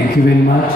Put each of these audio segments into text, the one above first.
Thank you very much.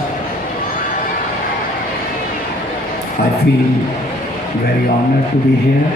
I feel very honored to be here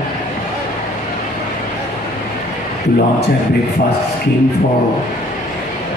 to launch a breakfast scheme for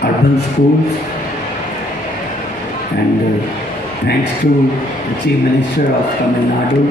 urban schools, and thanks to the Chief Minister of Tamil Nadu,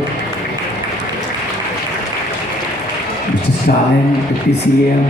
Mr. Stalin, Deputy CM,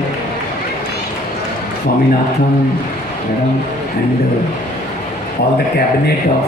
Swaminathan, and all the cabinet of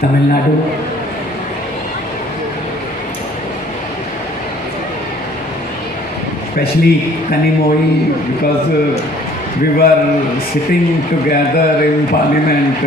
Tamil Nadu. Especially Kanimoi, because we were sitting together in Parliament.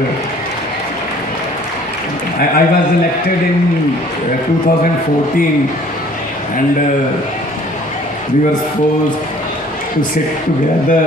I was elected in 2014, and we were supposed to sit together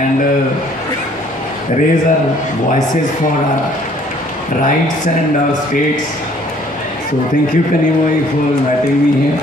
and raise our voices for our rights and our states. So thank you, Kanimoi, for inviting me here.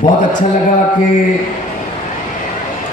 बहुत अच्छा लगा कि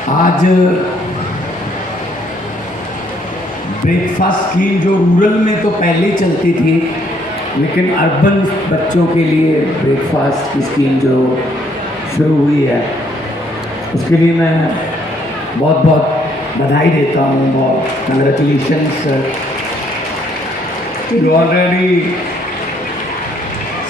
आज breakfast scheme जो rural में तो पहले ही चलती थी, लेकिन अर्बन बच्चों के लिए ब्रेकफास्ट की स्कीम जो शुरू हुई है, उसके लिए मैं बहुत बहुत बधाई देता हूँ. बहुत congratulations. You already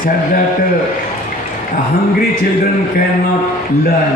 said that hungry children cannot learn.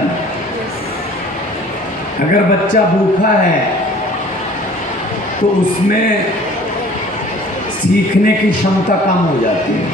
अगर बच्चा भूखा है तो उसमें सीखने की क्षमता कम हो जाती है.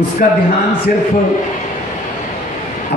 उसका ध्यान सिर्फ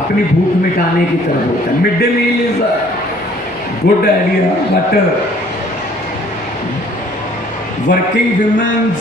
अपनी भूख मिटाने की तरफ होता है. Mid day meal is a good idea, but working women's,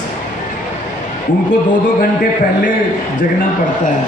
उनको 2-2 घंटे पहले जगना पड़ता है.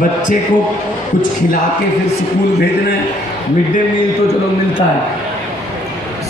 बच्चे को कुछ खिला के फिर स्कूल भेजना है. मिड डे मील तो चलो मिलता है.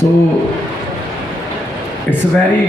So it's very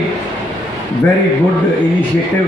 very good initiative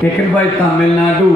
taken by Tamil Nadu,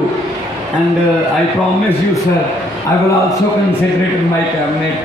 and I promise you sir, I will also consider it in my cabinet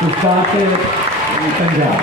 to start Punjab.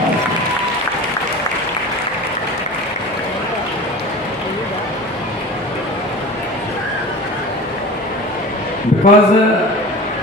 Because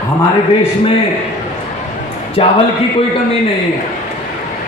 हमारे देश में चावल की कोई कमी नहीं है,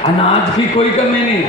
अनाज की कोई कमी नहीं.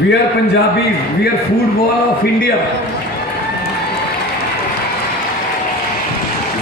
We are Punjabis, we are food wall of India.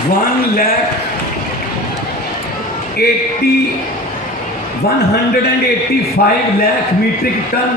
185 lakh metric ton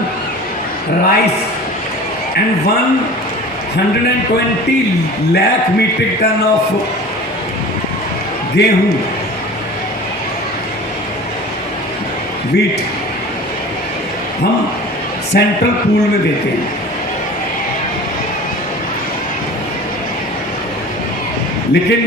rice and 120 lakh metric ton of गेहूं, वीट हम सेंट्रल पूल में देते हैं. लेकिन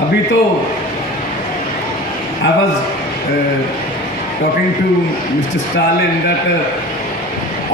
अभी तो I was talking to mister Stalin that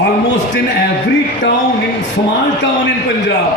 almost in every town, in small town in Punjab,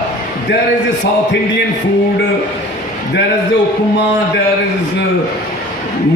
there is a South Indian food, there is the upma, there is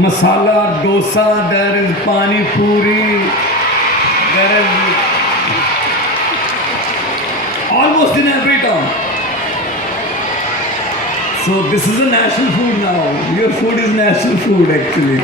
masala dosa, there is pani puri, there is almost in every town. So this is a national food now. Your food is national food actually.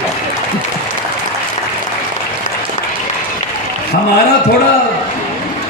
हमारा थोड़ा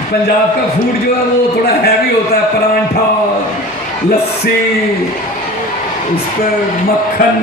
पंजाब का food जो है वो थोड़ा heavy होता है. परांठा, लस्सी, उस पर मक्खन,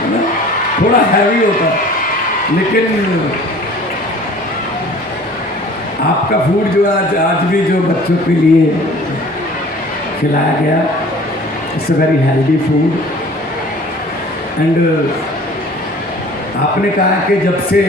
है ना, थोड़ा हैवी होता है. लेकिन आपका फूड जो आज भी जो बच्चों के लिए खिलाया गया, it's a very healthy food. And आपने कहा कि जब से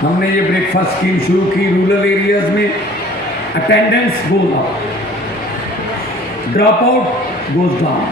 हमने ये ब्रेकफास्ट स्कीम शुरू की, रूरल एरियाज में attendance goes up, drop out goes down.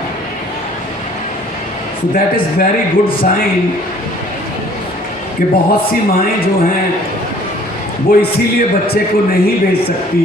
So that is very good sign कि बहुत सी माएँ जो हैं वो इसीलिए बच्चे को नहीं भेज सकती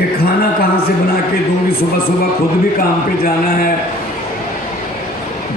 कि खाना कहाँ से बना के दूंगी, सुबह सुबह खुद भी काम पे जाना है।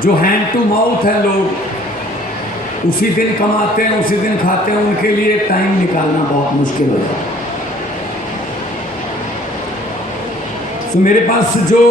जो हैंड टू माउथ है, लोग उसी दिन कमाते हैं उसी दिन खाते हैं, उनके लिए टाइम निकालना बहुत मुश्किल हो जाता है। तो मेरे पास जो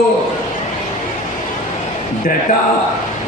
डाटा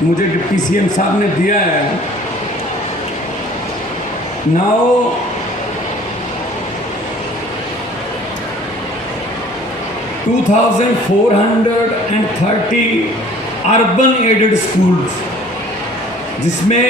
मुझे डिप्टी सीएम साहब ने दिया है, नाउ 2430 अर्बन एडेड स्कूल्स, जिसमें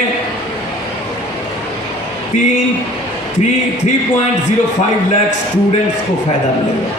3.05 लाख स्टूडेंट्स को फायदा मिलेगा,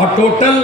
और total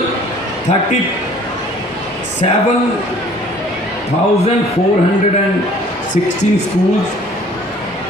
37,416 schools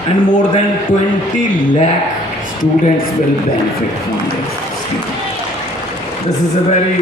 and more than 20 lakh students will benefit from this scheme. This is a very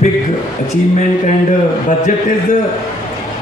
big achievement, and budget is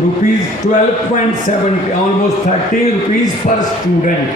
rupees 12.70, almost 13 rupees per student.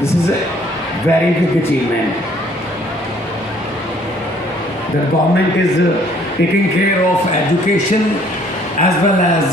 This is a very big achievement. The government is taking care of education as well as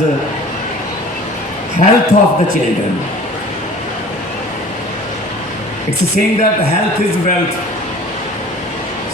health of the children. It's saying that health is wealth.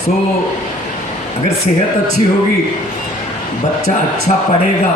So अगर सेहत अच्छी होगी, बच्चा अच्छा पढ़ेगा,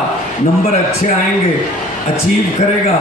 number अच्छे आएंगे, achieve करेगा,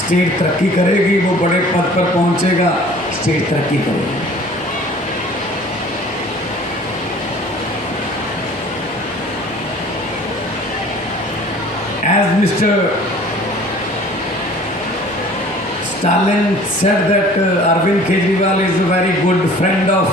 स्टेट तरक्की करेगी, वो बड़े पद पर पहुंचेगा, स्टेट तरक्की करेगी। As Mr. Stalin said that Arvind Kejriwal is a very good friend of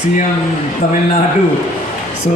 CM Tamil Nadu. So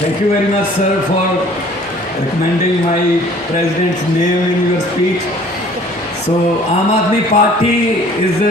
thank you very much, sir, for recommending my president's name in your speech. So Aam Aadmi Party is a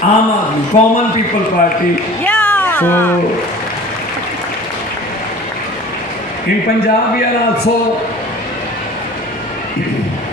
Aam Aadmi, common people party. Yeah. So in Punjab we are also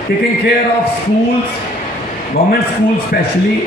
taking care of schools, government schools especially,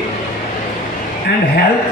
and health.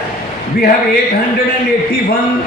We have 881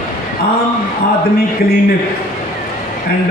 Aam Aadmi clinic, and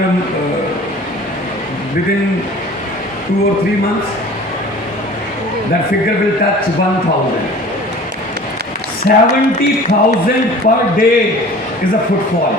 within 2 or 3 months that figure will touch 1,000. 70,000 per day is a footfall.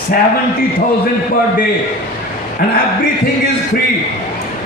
70,000 per day, and everything is free.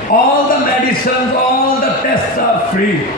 All the medicines, all the tests are free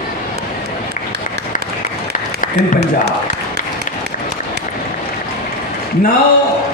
in Punjab. Now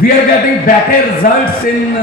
we are getting better results in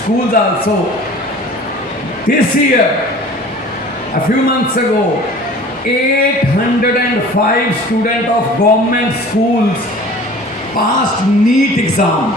schools also. This year, a few months ago, 805 students of government schools passed NEET exam.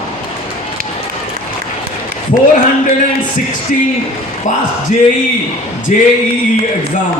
416 passed JEE exam.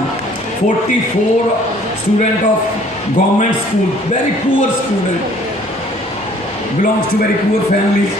44 students of government school, very poor student, belongs to very poor families.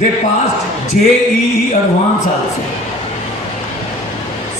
They passed JEE advance also.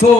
So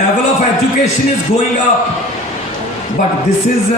level of education is going up, but this is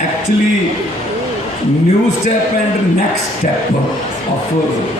actually new step and next step of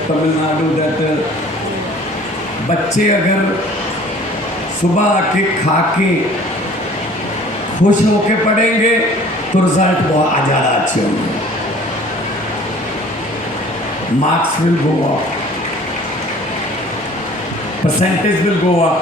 Tamil Nadu, that बच्चे अगर सुबह आके खा के खुश होके पढ़ेंगे तो रिजल्ट बहुत ज़्यादा अच्छे होंगे, marks will go up, percentage will go up.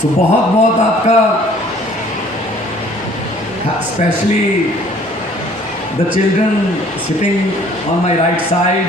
So बहुत बहुत आपका, especially the children sitting on my right side,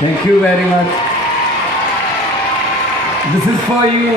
thank you very much. This is for you.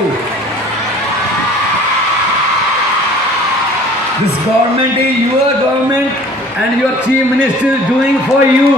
This government is your government, and your chief minister is doing for you.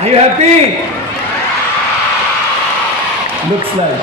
Are you happy? Looks like.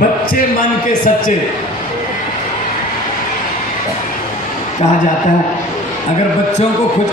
बच्चे मन के सच्चे, कहा जाता है। अगर बच्चों को कुछ,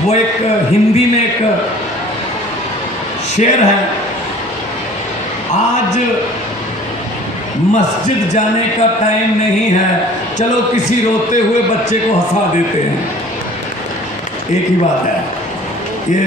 वो एक हिंदी में एक शेर है, आज मस्जिद जाने का टाइम नहीं है, चलो किसी रोते हुए बच्चे को हंसा देते हैं। एक ही बात है, ये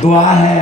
दुआ है,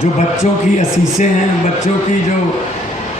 जो बच्चों की असीसें हैं, बच्चों की जो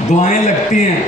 दुआएं लगती हैं,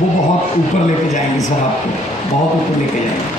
वो बहुत ऊपर लेके जाएंगी सर, आपको बहुत ऊपर लेके जाएंगी।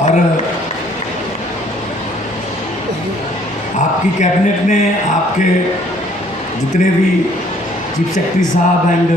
और आपकी कैबिनेट ने, आपके जितने भी चीफ सेक्रेटरी साहब एंड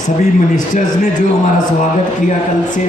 सभी मिनिस्टर्स ने जो हमारा स्वागत किया, कल से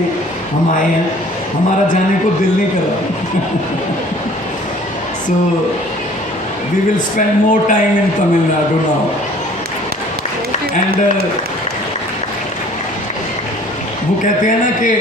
हम आए हैं, हमारा जाने को दिल नहीं कर रहा। So we will spend more time in Tamil Nadu now and वो कहते हैं ना कि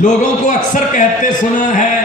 लोगों को अक्सर कहते सुना है,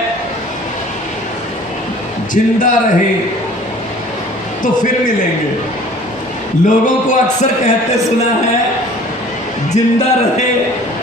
जिंदा रहे तो फिर मिलेंगे। लोगों को अक्सर कहते सुना है, जिंदा रहे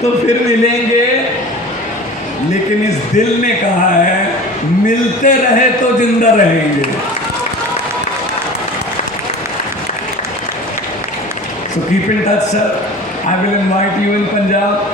तो फिर मिलेंगे, लेकिन इस दिल ने कहा है, मिलते रहे तो जिंदा रहेंगे। So keep in touch, sir. I will invite you in Punjab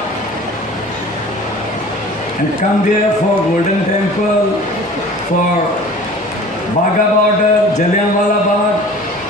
and come there for Golden Temple, for Wagah border, Jallianwala Bagh.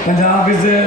Punjab is a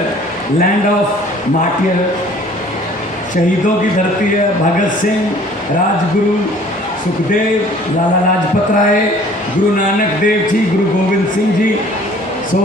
land of martyr. शहीदों की धरती है। भगत सिंह, राजगुरु, सुखदेव, लाला लाजपत राय, गुरु नानक देव जी, गुरु Govind Singh ji. So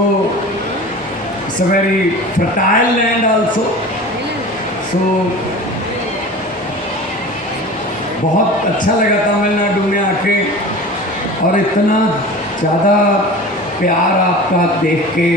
it's a very fertile land also. So बहुत अच्छा लगा तमिलनाडु में आके, और इतना ज़्यादा प्यार आपका देख के,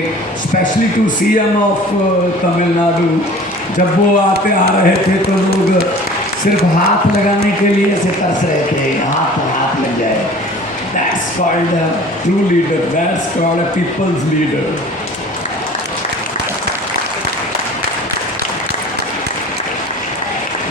specially to CM of Tamil Nadu. जब वो आते आ रहे थे तो लोग सिर्फ हाथ लगाने के लिए से तरस रहे थे, हाथ लग जाए। That's called a true leader. That's called a people's leader.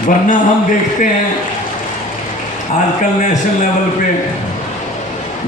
वरना हम देखते हैं आजकल नेशनल लेवल पे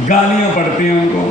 गालियां पड़ती हैं उनको,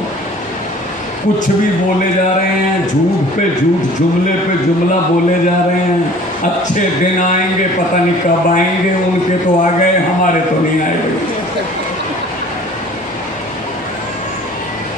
कुछ भी बोले जा रहे हैं, झूठ पे झूठ, जुमले पे जुमला बोले जा रहे हैं। अच्छे दिन आएंगे, पता नहीं कब आएंगे, उनके तो आ गए, हमारे तो नहीं आएंगे।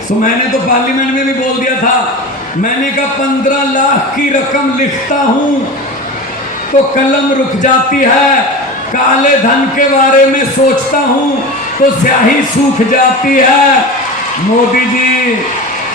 सो मैंने तो पार्लियामेंट में भी बोल दिया था, मैंने कहा 15 लाख की रकम लिखता हूं तो कलम रुक जाती है, काले धन के बारे में सोचता हूं तो स्याही सूख जाती है। मोदी जी,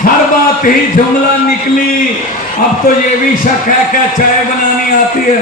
हर बात ही जुमला निकली, अब तो ये भी शक है क्या चाय बनानी आती है?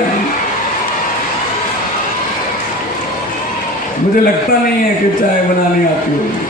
मुझे लगता नहीं है कि चाय बनानी आती होगी।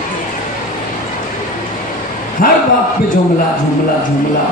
हर बात पे जुमला जुमला जुमला,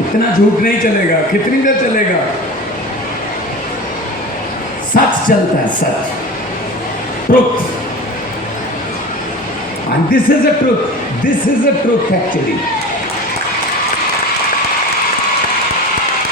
इतना झूठ नहीं चलेगा। कितनी देर चलेगा? सच चलता है, सच, truth. And this is a truth. This is a truth actually.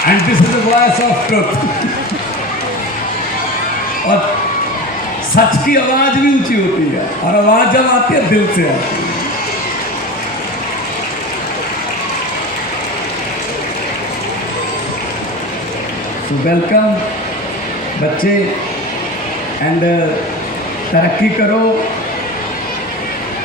And this is the voice of truth. और सच की आवाज भी ऊंची होती है, और आवाज जब आती है दिल से आती है। So welcome बच्चे, एंड तरक्की करो,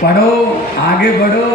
पढ़ो, आगे बढ़ो,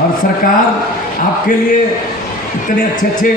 और सरकार आपके लिए इतने अच्छे अच्छे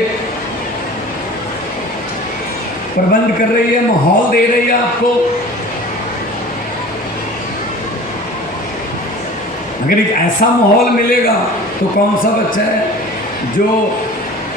प्रबंध कर रही है, माहौल दे रही है आपको। अगर एक ऐसा माहौल मिलेगा तो कौन सा बच्चा है जो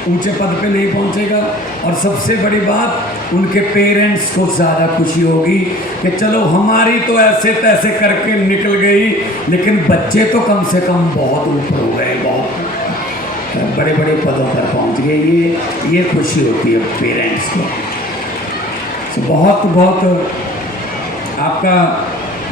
ऊंचे पद पे नहीं पहुंचेगा। और सबसे बड़ी बात, उनके पेरेंट्स को ज़्यादा खुशी होगी कि चलो हमारी तो ऐसे तैसे करके निकल गई, लेकिन बच्चे तो कम से कम बहुत ऊपर हो गए, बहुत बड़े बड़े पदों पर पहुंच गए। ये खुशी होती है पेरेंट्स को। तो बहुत बहुत आपका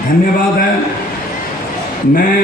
धन्यवाद है। मैं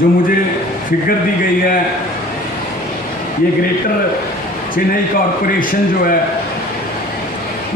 जो मुझे फिगर दी गई है ये ग्रेटर चेन्नई कॉरपोरेशन जो है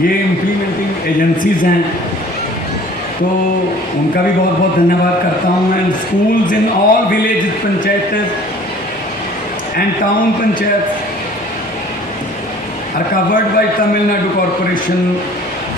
ये इम्प्लीमेंटिंग एजेंसीज हैं, तो उनका भी बहुत बहुत धन्यवाद करता हूँ। And schools in all village panchayat and town panchayat are covered by Tamil Nadu corporation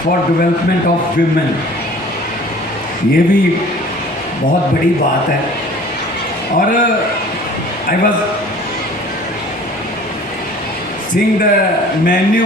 for development of women. ये भी बहुत बड़ी बात है। और I was seeing the menu.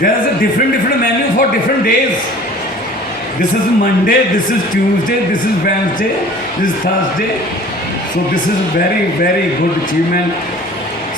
There's a different menu for different days. This is Monday, this is Tuesday, this is Wednesday, this is Thursday. So this is a very good achievement.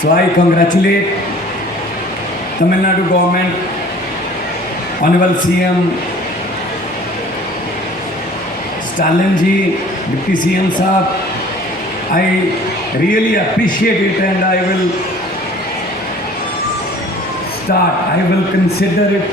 So I congratulate Tamil Nadu government, Honorable CM Stalin ji, Deputy CM Saab. I really appreciate it, and I will consider it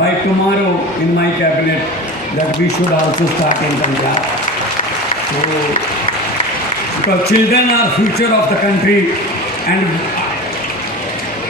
by tomorrow in my cabinet that we should also start in Punjab. So, because children are future of the country, and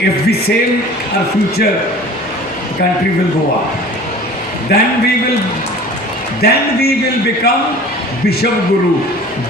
if we save our future, the country will go up. Then we will become Bishop Guru.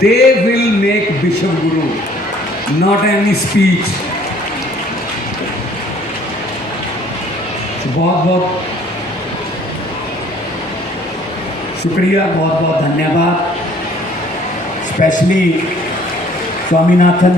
They will make Bishop Guru, not any speech. बहुत बहुत शुक्रिया, बहुत बहुत धन्यवाद। Specially Swaminathan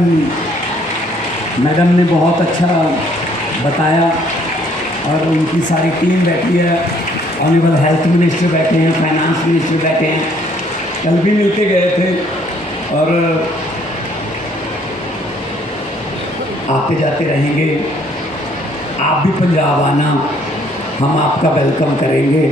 madam ने बहुत अच्छा बताया, और उनकी सारी टीम बैठी है। ऑनरेबल हेल्थ मिनिस्टर बैठे हैं, फाइनेंस मिनिस्टर बैठे हैं, कल भी मिलते गए थे, और आते जाते रहेंगे। आप भी पंजाब आना, हम आपका वेलकम करेंगे।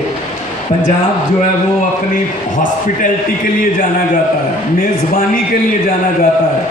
पंजाब जो है वो अपनी हॉस्पिटैलिटी के लिए जाना जाता है, मेज़बानी के लिए जाना जाता है।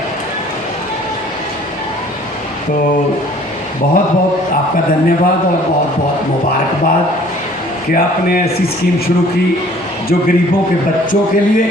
तो बहुत बहुत आपका धन्यवाद और बहुत बहुत मुबारकबाद कि आपने ऐसी स्कीम शुरू की जो गरीबों के बच्चों के लिए,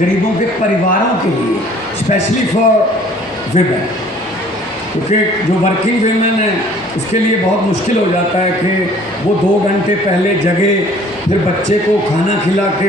गरीबों के परिवारों के लिए, स्पेशली फॉर विमेन, क्योंकि जो वर्किंग विमेन है उसके लिए बहुत मुश्किल हो जाता है कि वो 2 घंटे पहले जगे, फिर बच्चे को खाना खिला के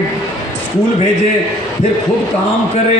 स्कूल भेजे, फिर खुद काम करे,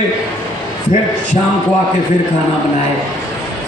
फिर शाम को आके फिर खाना बनाए।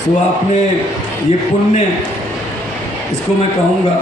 सो आपने ये पुण्य, इसको मैं कहूँगा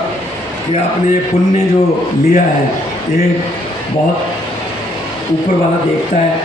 कि आपने ये पुण्य जो लिया है, ये बहुत ऊपर वाला देखता है,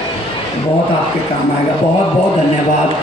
बहुत आपके काम आएगा। बहुत बहुत धन्यवाद,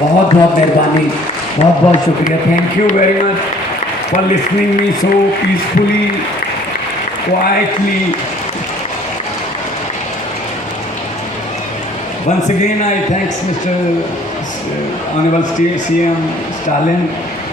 बहुत बहुत मेहरबानी, बहुत बहुत शुक्रिया। Thank you very much for listening me so peacefully, quietly. Once again, I thanks Mr. Honorable CM Stalin,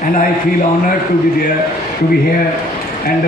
and I feel honored to be there, to be here, and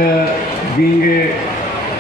being a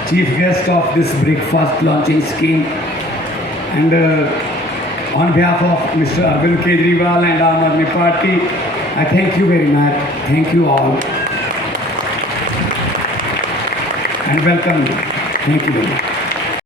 chief guest of this breakfast launching scheme. And on behalf of Mr. Arvind Kejriwal and Aam Aadmi Party, I thank you very much. Thank you all. And welcome you. Thank you very much.